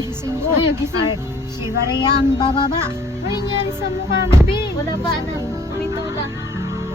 gising ko. Ay, gising. Sigariya ang bababa. Ay, nangyari sa mukha mo, Bin. Wala ba na? Pitula.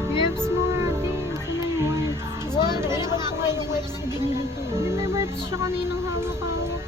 Wipes mo nga, Bin. Saan na yung wipes? Wala, iwan ko kayo ng wipes na binili ko. Hindi may wipes siya kaninang hawak-hawak.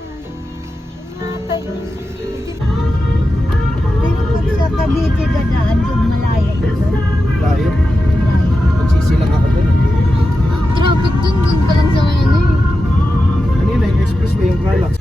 Pero pag sa Cavite dadaan, doon malaya ito. Layo. Magsisilang ako doon. Traffic dun pa lang sa ngayon eh. Kanina yung expressway yung Carlax.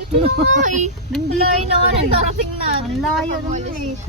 Ito na nga eh. Layo na nga rin darating natin. Ang layo naman eh.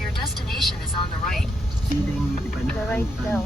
Your destination is on the right. The right daw.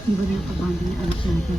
Di ba yung kabanda ng anak natin?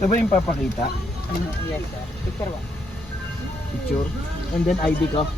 Ito ba yung papakita? Yes, sir. Picture ba? Picture. And then ID ko.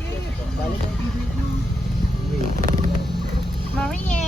Maria!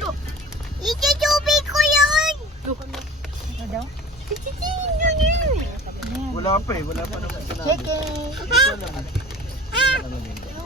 Look! Itutubig ko yun! Ano daw? Wala pa eh. Wala pa naman sinabi. Chicken!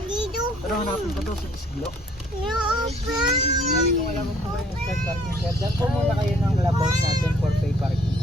Dito! Pero hanapin ko doon sa Isglo. Wala mo po yung third parking, sir. Diyan po muna kayo ng labos natin for pay parking.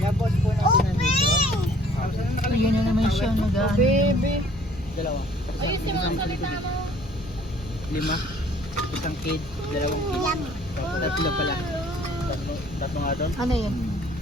Labos po natin nandito. Ayan na naman siya nag-ano. Baby. Dalawa. Ayun, sinusalita mo. 5. Isang kid. 2 kid. Tatlo pala. Tatlo nga doon. Ano yun?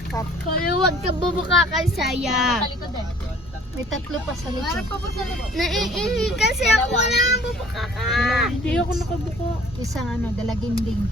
Kaya huwag ka bubukakal saya. May tatlo pa sa likod. Naiihi kasi ako wala ang bubukaka. Hindi ako nakabuka. Isang ano, dalaginding.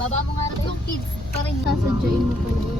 Baba mo nga rin. Itong kids pa rin. Sasadyain mo pa yun.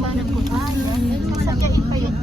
Paano po? Sasakyain pa yun.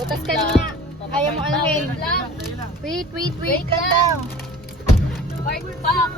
Butas ka na. Ayaw mo alhin. Wait lang. Park pa.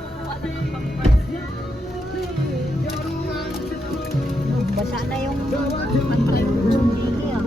Basa na yung hindi ah.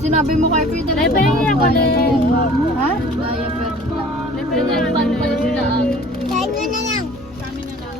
Sinabi mo kay Frida. Libre niya ako din. Ha? Diaper lang. Libre niya yung panpal sila. Kain nyo na lang. Kami na lang.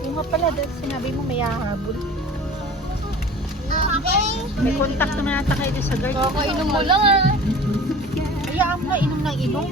Yung nga pala, dahil sinabi mo may hahabol. Okay. May contact naman ata kayo sa guard. Kakainom mo lang ah. Hayaan mo, inom ng inom.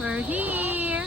We're here.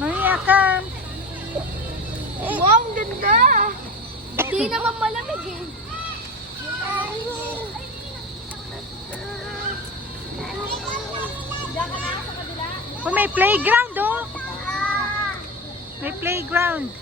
Maria, come. Wow, ang ganda. Hindi naman malamig eh. Oh, may playground oh. May playground.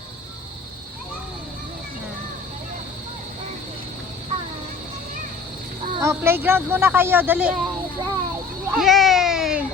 Oh, playground muna kayo, dali. Yay!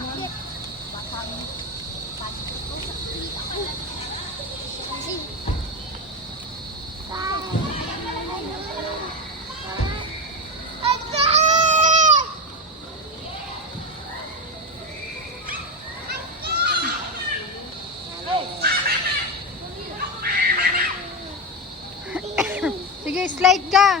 Sige, slide ka.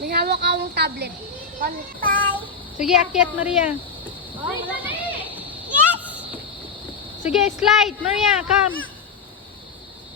May hawak akong tablet. Sige, akyat Maria. Yes! Sige, slide Maria, come.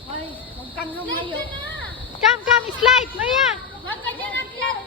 Huwag kang lumayo. Come, slide Maria. Huwag ka dyan ang flat.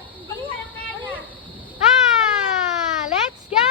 Let's go.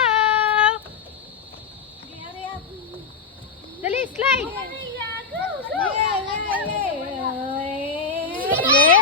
Dali, slide. Yay!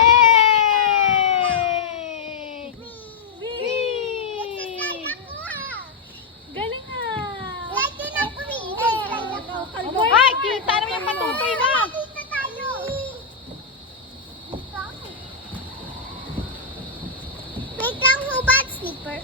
Galing ah. Ay, kita naman yung patutoy mo. Wait lang, hubad slipper.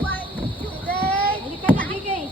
One, two, three. Halika na, Gigay.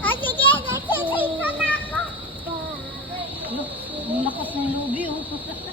Ah, sige, nagsisilpa na ako.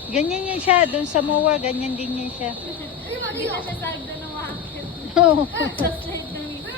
Ganyan yan siya. Doon sa MOA, ganyan din yan siya. Hindi na siya sagda ng wakit. Oo. Sa slide ng ito.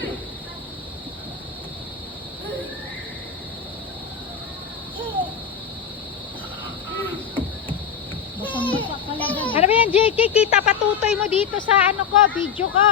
Ano ba yan, JK? Kita patutoy mo dito sa ano ko, video ko.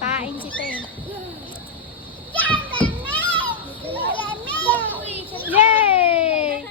Tain kita eh. Yay!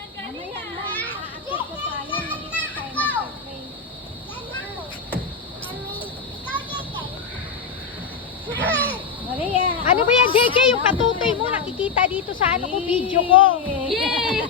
Ano ba yan, JK? Yung patutoy mo, nakikita dito sa ano ko, video ko. Yay!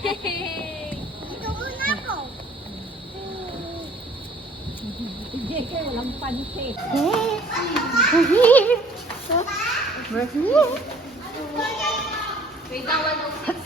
Wait lang, 106.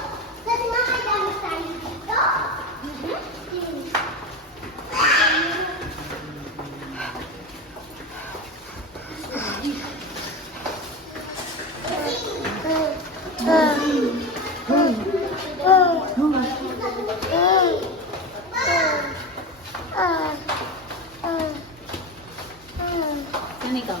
Sino ikaw?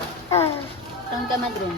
Saan ka mag-room?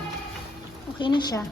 Okay na siya.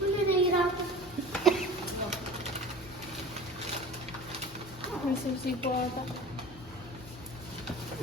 Wala, nahihirapan. May susi po ata.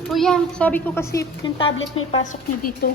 Kuya, sabi ko kasi yung tablet mo ipasok niyo dito.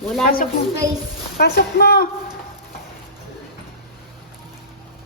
Wala Pasok mo. guys. Pasok mo!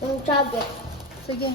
Yung jacket. Sige.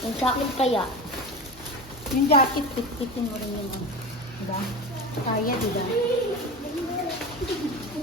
Yung jacket kaya. Yung jacket, pitpitin mo rin yun. Diba? Kaya, diba?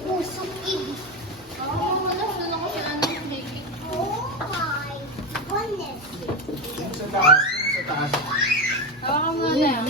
Usok-ig. Oo, wala. Wala ko siya ano. Oh my goodness. Sa taas. Sa taas. Hawakan mo na.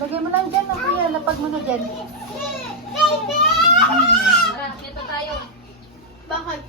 Lagay mo lang dyan, kuya. Lapag mo na dyan. Tara, dito tayo. Bakit?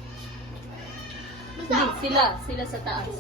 Hindi, sila sa taas.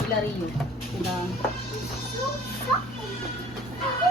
Sila Rio. Sila.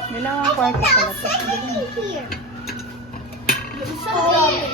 Dalawang kwarto pala to.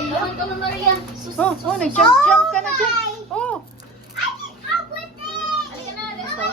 Lawan ka na, Maria. Oh, nag-jump ka na dyan. Oh! Halika na, let's go.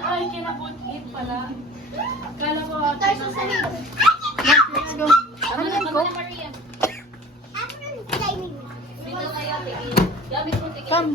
Ay, kinabunit pala. Kala ko ata sa salita. Let's go. Ano yan ko? Maria. Dito kayo, tigil. Gamit mo, tigil. Come.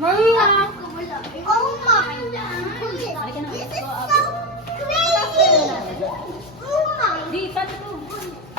Maria! Oh my goodness. Halika na. This is so crazy. Oh my. Di, paano mo?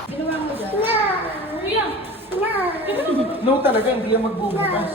Ginawa mo dyan? Kuya! No talaga, hindi yan magbubukas.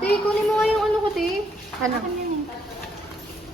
Te, kunin mo nga yung ano ko, te. Ano?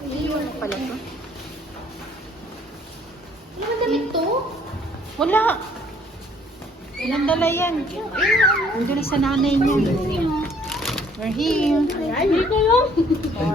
Iiwan mo pala to. Ano damit to? Wala. Ilang dala yan? Ang dala sa nanay niya. We're here. Hindi ko yun.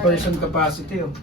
10% capacity oh.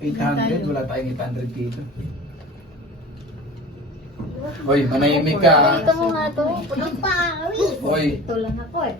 800, wala tayong 800 dito. Hoy, manahimik ka. Ito mo nga to. Pulong pawis. Hoy, Ito lang ako eh.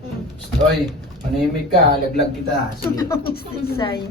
hoy, manahimik ka. Laglag kita. Sige. Say.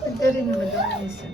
Ito rin naman daw ang isa.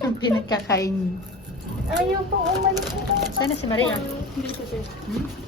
Ang pinagkakain niyo. Ayaw po umalis ito. Sana si Maria?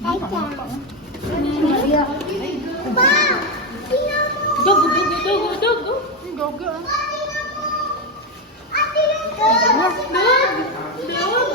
Ay, pa. Maria. Pa! Tingnan mo! Dogo, dogo, dogo, dogo. Dogo, ah. Ate yung dog! Dog!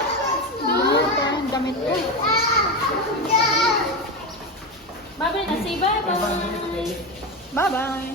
Ang damit ko. Babay na si Baba. Bye-bye.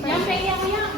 Yan, kaya ko yan.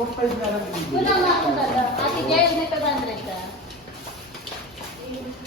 4-5 na lang ibigay. Wala na akong dala. Ate Jel, may 500 ka.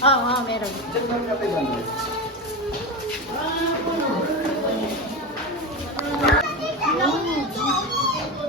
Oo, meron. Check mo ka 500.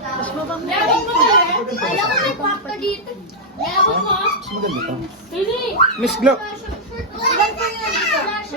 Mas mabang Meron mo ba eh? Alam ko may pakta dito. Meron mo. Mas maganda to. Hindi. Miss Glock.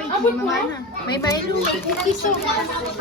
Abot mo na. May bailo, may cookies. Oh.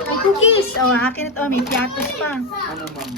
May cookies. Oh, akin ito. May piatos pa. Ano ma'am?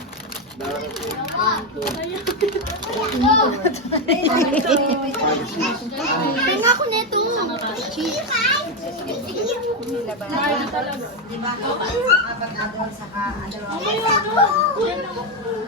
Tingnan ko nito.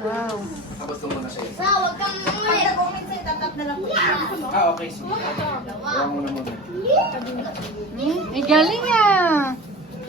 Wow. Tapos mo na sa'yo. Sa, wag kang Okay. Sige. Huwag mo na muna. Ay, galing ah.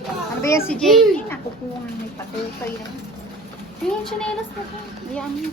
Ano ba yan si JT? Nakukuha may patutoy na. Yung chinelas na to. Ayan mo.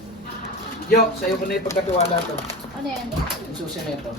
Yo, sa'yo ko na yung pagkatiwala to. Ano yan? Yung susi na ito.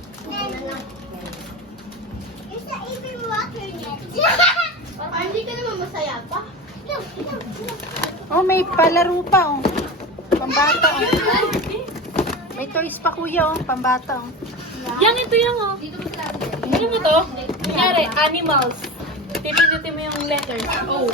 Isa even water net. Hindi ka naman masaya pa. Oh, may palaro pa oh. Pambata oh. May toys pa kuya oh. Pambata oh. Yan, ito yan oh. Ano mo to? Kunyari, animals. Pipindutin mo yung letters. O.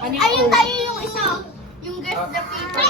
Animal. Ayun tayo yung isa. Yung guess the people.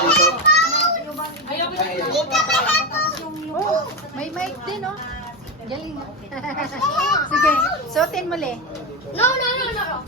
Ayoko Ay, na. Oh, may mic din oh. Galing. Sige, suotin mo le. No.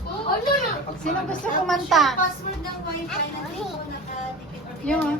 Oh, no. Sino gusto kumanta? Password ng wifi na dito nakadikit. Yung oh.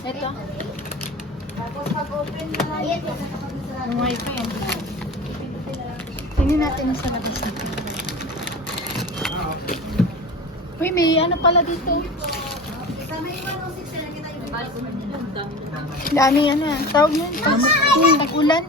Ito. Tapos pag-open na nga yan. Yung wifi yan. Tingnan natin yung sa labas nito. Uy, may ano pala dito. Dami ano ah. Tawag yun. Tag-ulan.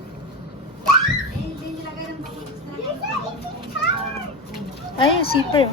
Ay, zipper.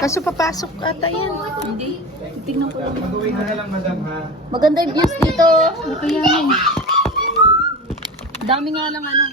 Kaso papasok ata yan. Hindi. Titignan ko lang. Mag-uwi ka na lang, madam, ha? Maganda yung views dito. Ano kaya yan? Dami nga lang ano.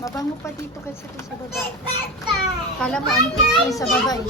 Mabango pa dito kaysa doon sa baba. Kala mo ang yung sa baba eh.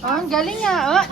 Oh, ang galing nga. Oh.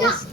Yes,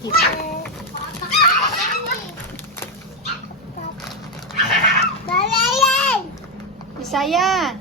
Isaya.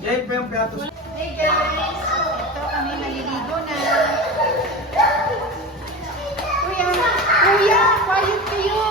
Yan pa yung piatos. Hey guys, ito kami naliligo na. Kuya, quiet kayo.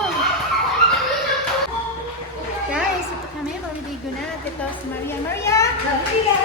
Guys, ito kami naliligo na. Ito si Maria. Maria! Maria!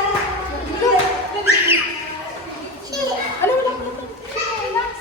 Ano, wala ko naman. Chinelas.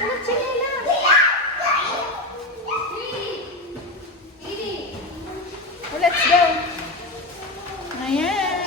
Walang chinelas. Oh, let's go. Ayan.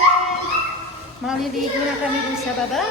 Maliligo na kami dun sa baba.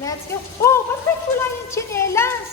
Let's go. Oh, bakit wala yung chinelas?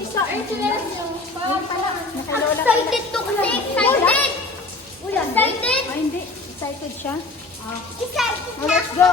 Isa, chinelas yung pala. Nakalola ka na. Excited to kasi. Excited. Excited. Ah, hindi. Excited siya? Excited. Oh, let's go.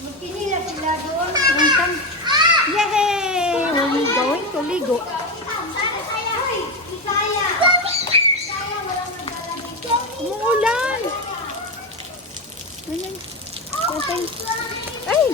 Magkinila sila doon. Welcome. Yay! We're going to ligo. Umuulan. Ayan. Ayan. Ay!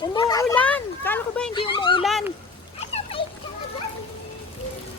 Umuulan. Kala ko ba hindi umuulan?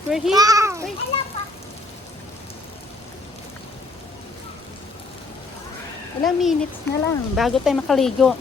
We're here. Wait. Ilang minutes na lang bago tayo makaligo.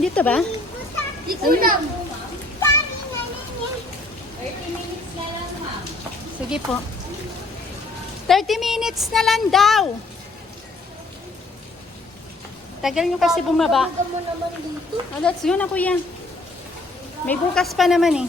Dito ba? Dito lang. Sige po. 30 minutes na lang daw. Tagal nyo kasi bumaba. Oh, let's go na kuya. May bukas pa naman eh.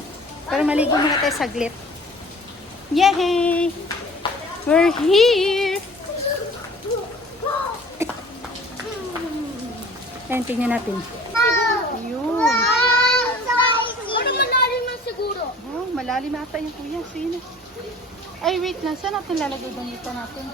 Pero maligo muna tayo saglit. Yay! We're here! Ayan, tingnan natin. Ayun. Ano malalim man siguro? Oh, malalim ata yung kuya. Sino? Ay, wait lang. Saan natin lalagay ganito natin?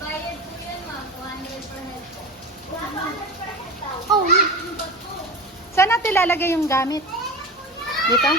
Bayad po yan, ma'am. 200 per head po. Oh, Saan natin lalagay yung gamit? Dito?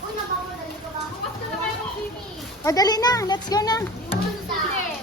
una ba mo dali ko ba? Bukas na naman yung swimming. O, dali na. Let's go na.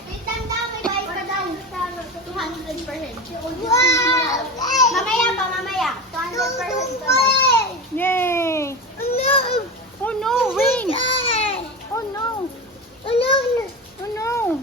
Wait, tanda, may bayad ka daw. 200 per head. Wow! Mamaya pa, mamaya. 200 per head pa daw. Yay! Oh no, rain! Oh no! Oh no!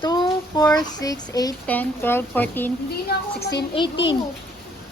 2, 4, 6, 8, 10, 12, 14, 16, 18.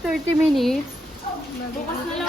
30 minutes. Bukas na lang.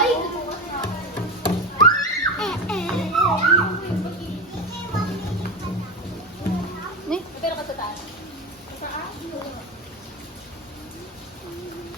Eh, Pero ka sa taas.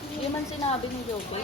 Hindi man sinabi ni Joby.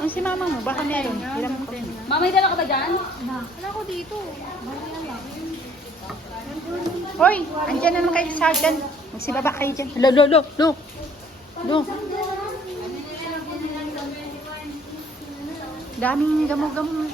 ang si mama mo, baka meron. Ilan mo pa. Mama, may dala ka ba dyan? Wala ko dito. Hoy, andyan na naman kayo sa akin. Magsibaba kayo dyan. Lo. Daming gamo-gamo.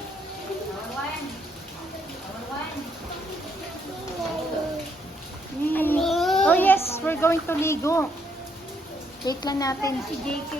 Oh yes, we're going to ligo. Take lang natin si JK.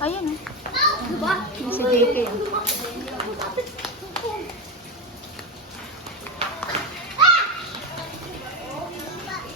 Ayun. Diba? Yung si JK.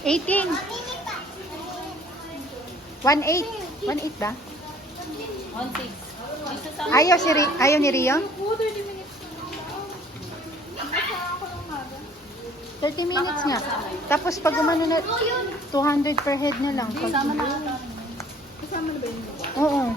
18. 1.8. 1.8 ba? 1.6. Ayaw ni Rion? 30 minutes nga. Tapos pag umano na, 200 per head na lang. Kasama na ata. Oo.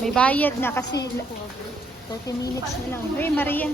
May bayad na kasi 30 minutes na lang. Hey, Maria.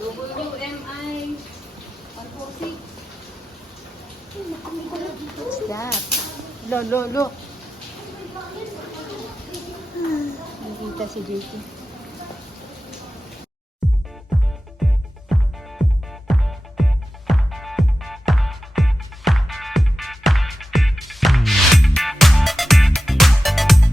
WMI 146. What's that? Lo. Nakita si JT.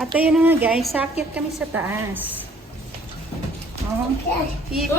At ayun na nga guys, sakit kami sa taas. Oh, beep.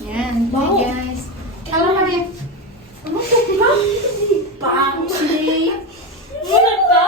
Yan, guys. Hello, Maria. Pangsi. Mulat ka?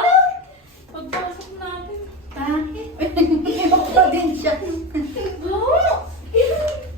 Pagpasok natin. Ayok pa din siya.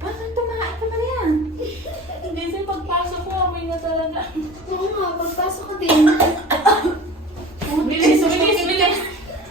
Bakit tumahay ka, Maria? Hindi siya pagpasok ko, amoy na talaga. Oo nga, pagpasok ko din. Bilis.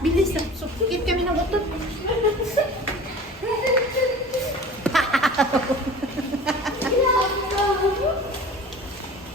Bilis na, sukit kami ng utot.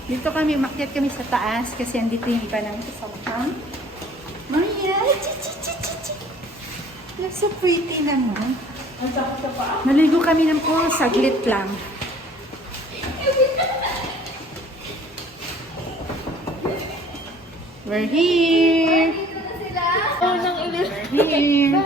Dito kami, umakyat kami sa taas kasi andito yung iba ng kasamahan. Maria, chi. Look so pretty naman. Naligo kami ng po, saglit lang. We're here. We're here.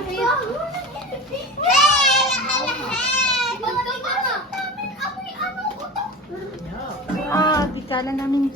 Ah, di kala namin.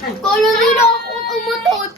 Kolorino ako umutot.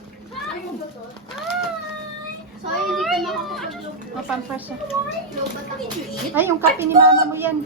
Sorry, hindi ka nakakapag-log. Pampers siya. Ay, yung kape ni mama mo yan.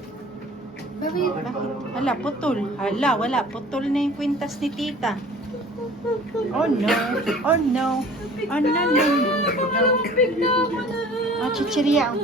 Hala, putol. Hala, wala. Putol na yung kwintas ni tita. Oh no. Oh no. Oh no, no. Ah, chichirya.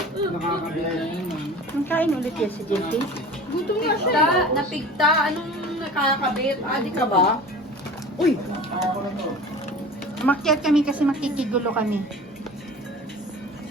Ang kain ulit yan si JT. Napigta. Anong nakakabit? Adi ka ba? Uy! Umakyat kami kasi makikigulo kami.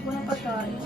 Walang pagkain.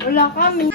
Wala kami.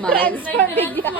Transform bigla.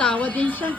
Tawa din siya.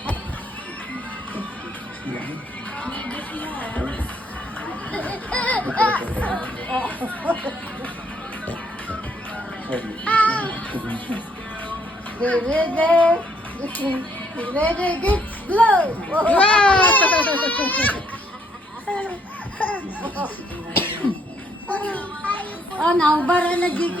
Oh, naubara na JK.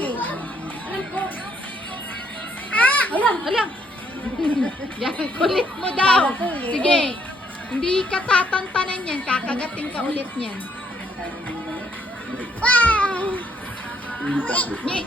Alam. Yan, kulit mo daw. Sige. Hindi ka tatantanan yan. Kakagating ka ulit niyan. Wow! Nye.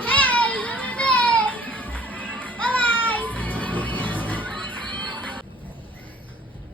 Hey! Bye-bye!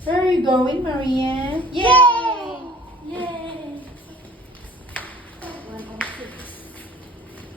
Where are you going, Maria? Yay! Yay!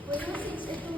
106 ito.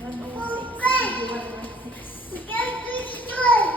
106. We can't do this one.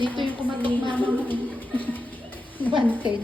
Dito yung kumatok mama mo. 110.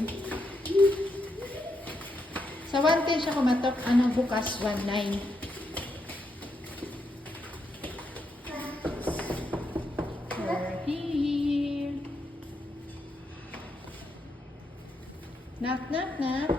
Sa 110 siya kumatok. Ano bukas? 19. We're here. Knock, knock, knock.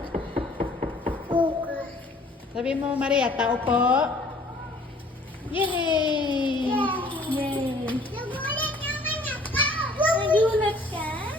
Sabi mo, Maria, tao po. Yay! Yay! Nagulat naman ako. Nagulat ka?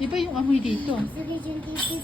Iba yung amoy dito. Sige, dito. Sige.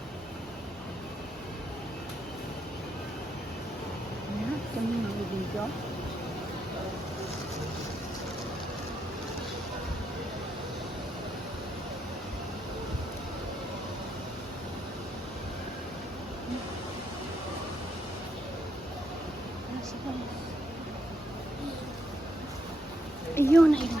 Ayun, ayun.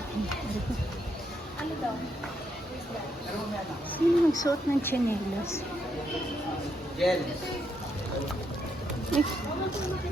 Ano daw? Sino nagsuot ng tsinelas? Jen.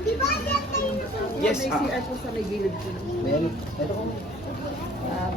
Di ba yan tayo? Yes, Well, ito ko.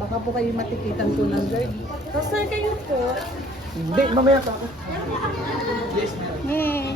Baka po kayo matikitan po ng guard. Kasi kayo po. Hindi, mamaya pa ako. Yes, meron. Eh.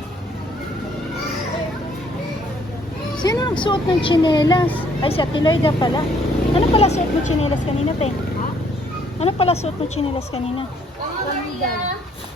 Sino nagsuot ng tsinelas? Ay, si Ate Loida pala. Ano pala suot mo tsinelas kanina, te? Ano pala suot mo tsinelas kanina?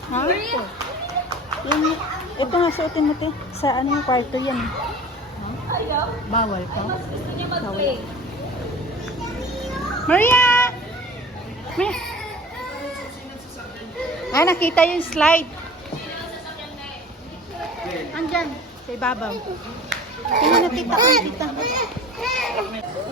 Ha? Yung, ito nga suotin mo, te. Sa ano yung kwarto yan. Bawal pa. Bawal. Maria! Maria! Ah, nakita yung slide. Andyan, sa ibabaw. Tingnan na tita, tita.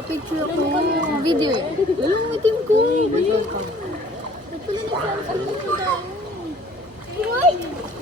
Picture ako. Video eh. Alam mo, itim ko.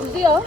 Hindi oh.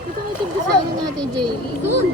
Ito na itim ko sa ano natin, Jay. Doon.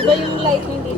Iba yung light hindi.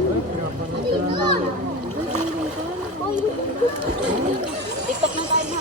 TikTok na tayo na.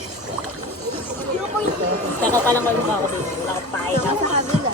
Saka pa lang kayo ako dito. Wala akong pahay na. Sa kabila.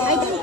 Ay, dito ko mailagay.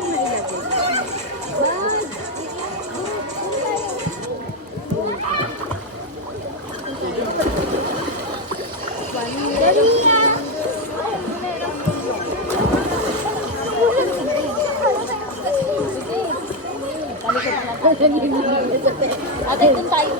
Ate, doon tayo.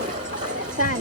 Saan?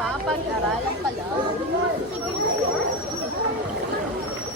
Papag-aralan pala.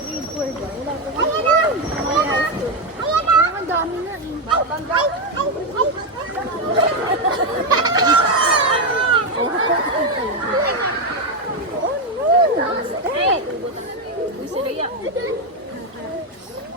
Grade 4 ba? Wala pa. Ayan na! Ayan na! Ang dami na. Ay!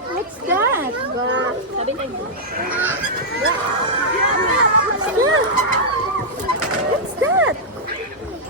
What's that? Sabi niya. What's that?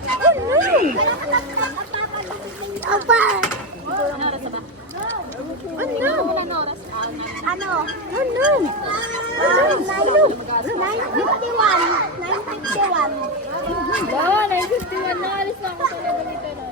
Oh no! Apa? Ano oras na ba? Oh no! Ano oras? Ano? Oh no! 9:51. 9:51. Ba, 9:51 na. Alis na ako talaga dito na.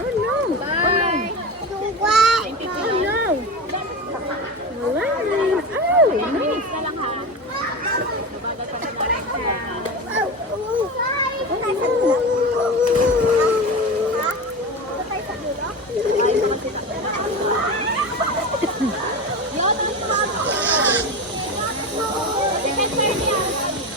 Oh no! Bye! Oh no! Wow! Oh! Bilis na lang ha.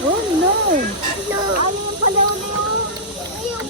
Oh no! Ano yung palaw na yun? Ayun.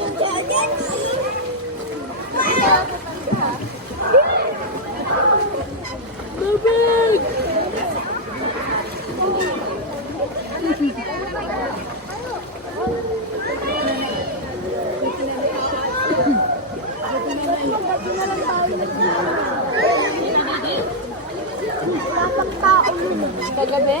Kagabi?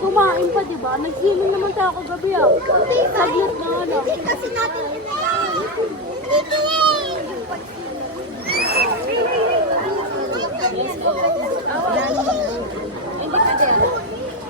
Kumain pa, di ba? Nag-healing naman tayo kagabi ah. Saglit na ano. Hindi kasi natin inayaw. Hindi ka din.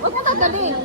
Huwag mo tataling.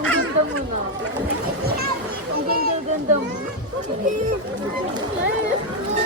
Ganda mo na. Ang ganda mo.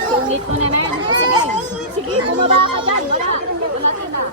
Sungit mo na na. Sige. Sige, bumaba ka dyan. Wala. Wala ka na.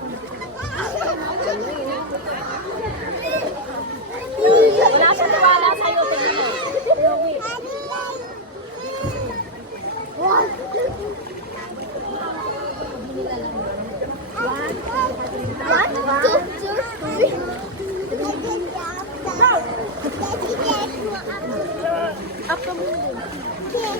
Wala siyang tiwala sa'yo. Tingnan mo.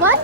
What?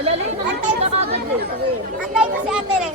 Alalay na natin ka kagad eh. Antay ko si ate rin.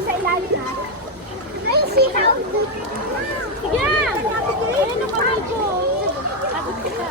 Sa ilalim ha. Ay, sikaw. Sige! Ayun ang kamay ko. Sagot kita.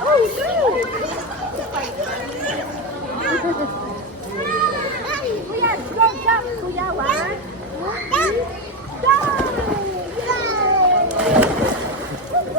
Oh, shoot! Kuya, go, jump! Kuya, one. Go!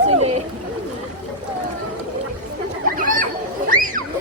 Sige.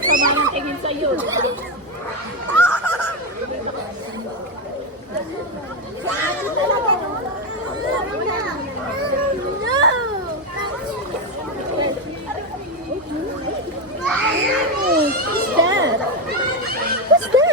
Sama ng tingin sa'yo. What's that?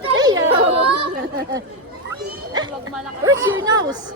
Hi! Where's your nose?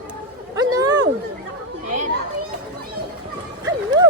Oh no! Ed. Oh no!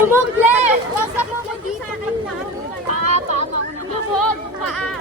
Lubog, Les! Huwag ka mo dito. Paa mauna. Lubog, paa.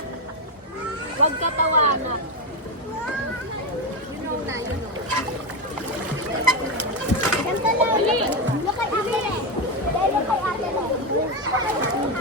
Huwag ka tawanan. Ganito lang. Look kay ate na. Dahil look kay ate na.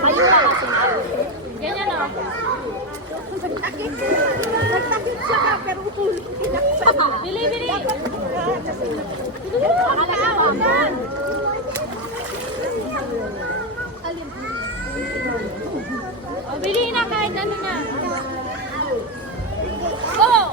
Ayun na kasi na. Ganyan o. Nagtakit siya ka, pero utuloy kinaksan. Bili, bili. O, bili na kahit ano na. Oh.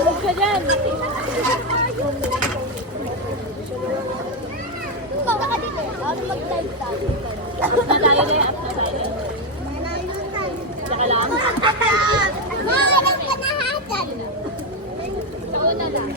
Huwag ka dyan. Punta ka dito. Ako mag-live tayo. Nadali na yan. Nadali. Tsaka lang. Mahalang panahatan. Tsaka na lang.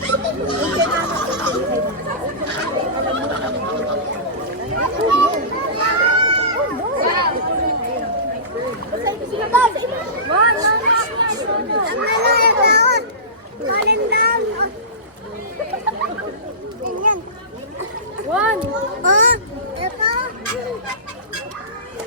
Ang nalalaon. Falling down. Ganyan. One. Ito.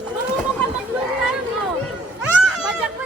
Marunong ka maglunod mo. Padyak.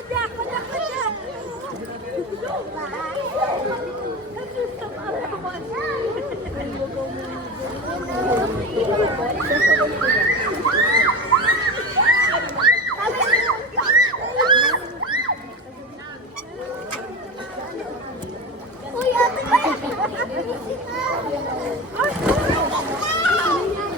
Uy, ate ba?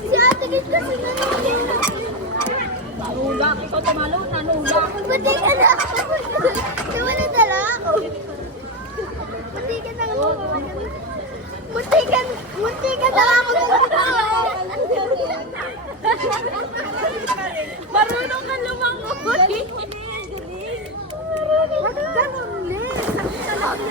Si ate Kit kasi nanulog. Nulak. Ikaw tumalo. Nanulak. Pati ka na. Di ba nadala ako? Pati ka na ako. Munti ka na ako. Marunong ka lumangoy.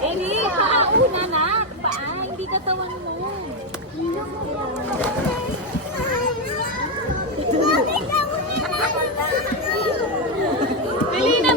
Eli, paa una na. Paa, hindi katawan mo.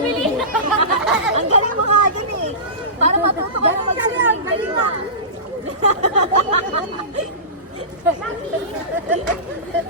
Bili na. Ang galing mo nga dyan eh. Para matuto ka na mag-swimming. Galing na.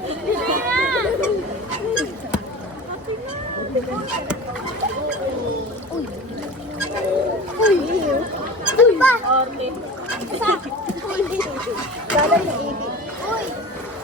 Bili na. Ano ba? Okay. Galing na Amy. Uy,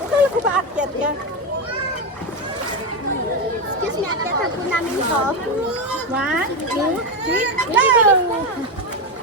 Kaya ko ba akyat niya? excuse me, akyatan po namin ito. 1, 2, 3, go!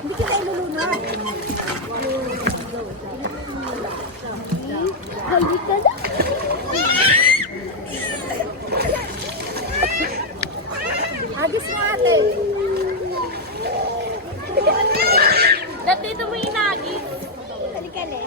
Hindi kita ilulunod. Halik ka na. Agis mo ate. Dati dito mo inagis. Halika na.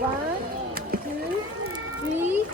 1, 2, 3,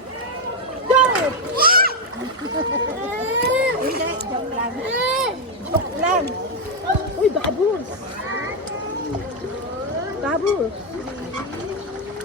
go! Hindi, joke lang. Joke lang. Uy, babus. Babus.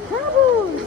Babus.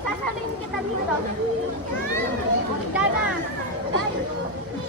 Sasabihin kita dito. Dana.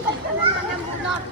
Ba't ka naman ang bunot?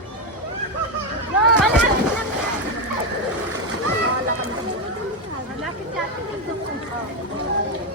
Malapit lang.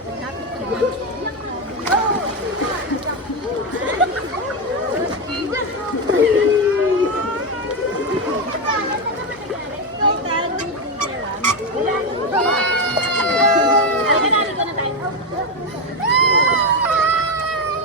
Malapit ka dito.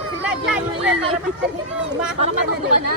Sila dyan yung para umakot ka na na.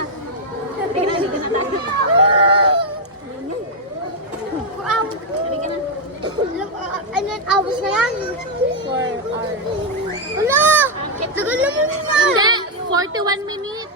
Anong hours na yan? 4 hours. Ano? Tagal naman nga. Hindi, 41 minutes.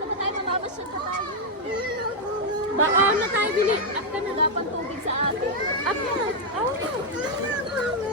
Ano ba tayo? Mamamasyon pa tayo. Baka na tayo bili. Up ka na dapat tubig sa atin. Up na.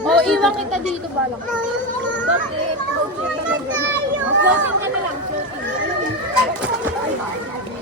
O, iwan kita dito, balak. Bakit? Floating ka na lang.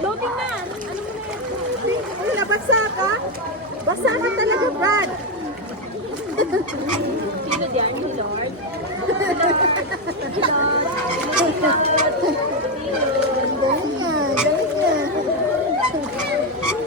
Floating na. Ano mo na yan? Ay, nabasa ka? Basa ka talaga, Brad. Sino diyan? Si Lord?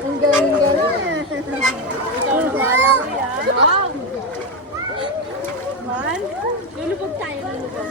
Ang galing-galing. Ikaw na wala ko yan. Man? Lulubog tayo, lulubog.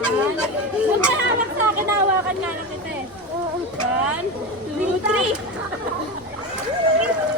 One. Huwag ka hawak sa akin, hawakan nga lang kita eh. 1, 2, 3.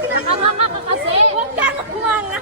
Nakamanga ka kasi. Huwag ka kumanga.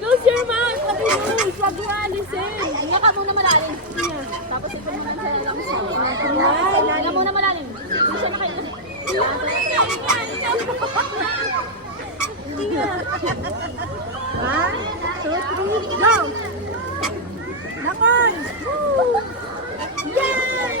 Close your mouth, pati nose. Huwag mo alisin. Hinga ka muna malalim. Hinga. Tapos ikaw muna sa lungs mo. Hinga muna malalim. Hindi siya nakain. Hinga. 1, 2, 3, go! Nakon! Yay!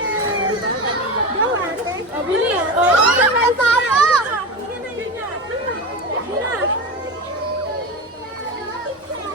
Go, ate. Oh, bili. Oh, May paro!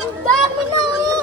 Ang dami na oh!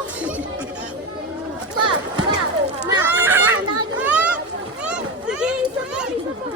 Sige, isa pa, isa pa.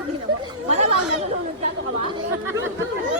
Malamang nalulunod ka, ito ka ba?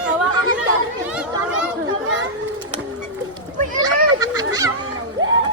Hawakan mo na.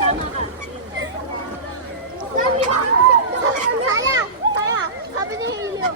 Tama ka. Sabi ni Helio.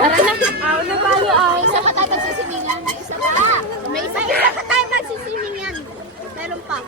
Tara na. Aw na tayo, aw. May isa pa tayo magsisimingan. May isa pa. May isa pa tayo magsisimingan. Meron pa.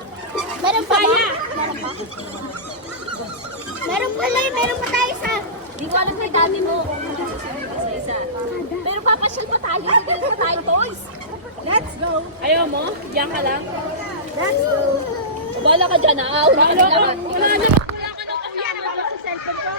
Meron pa ba? Meron pa. Meron pa lang. Meron pa tayo isa. Di ko alam kay dati mo kung magkakasama ka sa isa. Pero papasyal pa tayo. Sige pa tayo, toys. Let's go! Ayaw mo? Diyan ka lang? Let's go! Bala ka dyan, aaw. Wala ka na. Wala ka na kasama. Sa cellphone ko.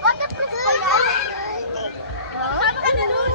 Waterproof ba yan? Sama ka na nun.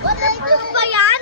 Waterproof ba yan?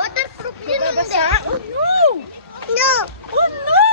Waterproof yun hindi. Oh no! No. Oh no!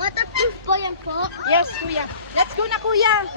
Waterproof ba yan po? Yes, kuya. Let's go na, kuya.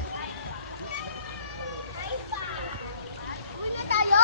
Uwi na tayo?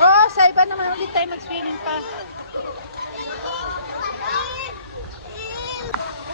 Oh, sa iba naman ulit tayo mag-swimming pa.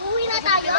Uwi na tayo?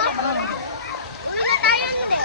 Uwi na tayo hindi.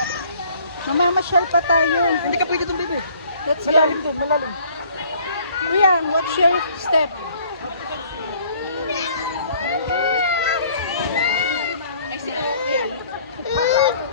Mamaya masyal pa tayo. Hindi ka pwede itong bebe. Let's go. Malalim to, malalim. Kuya, what's your step?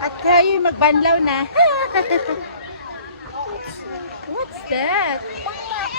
At kayo magbanlaw na. What's that?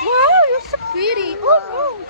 Wow, you're so pretty. Oh no!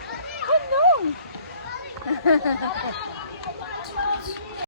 Oh no!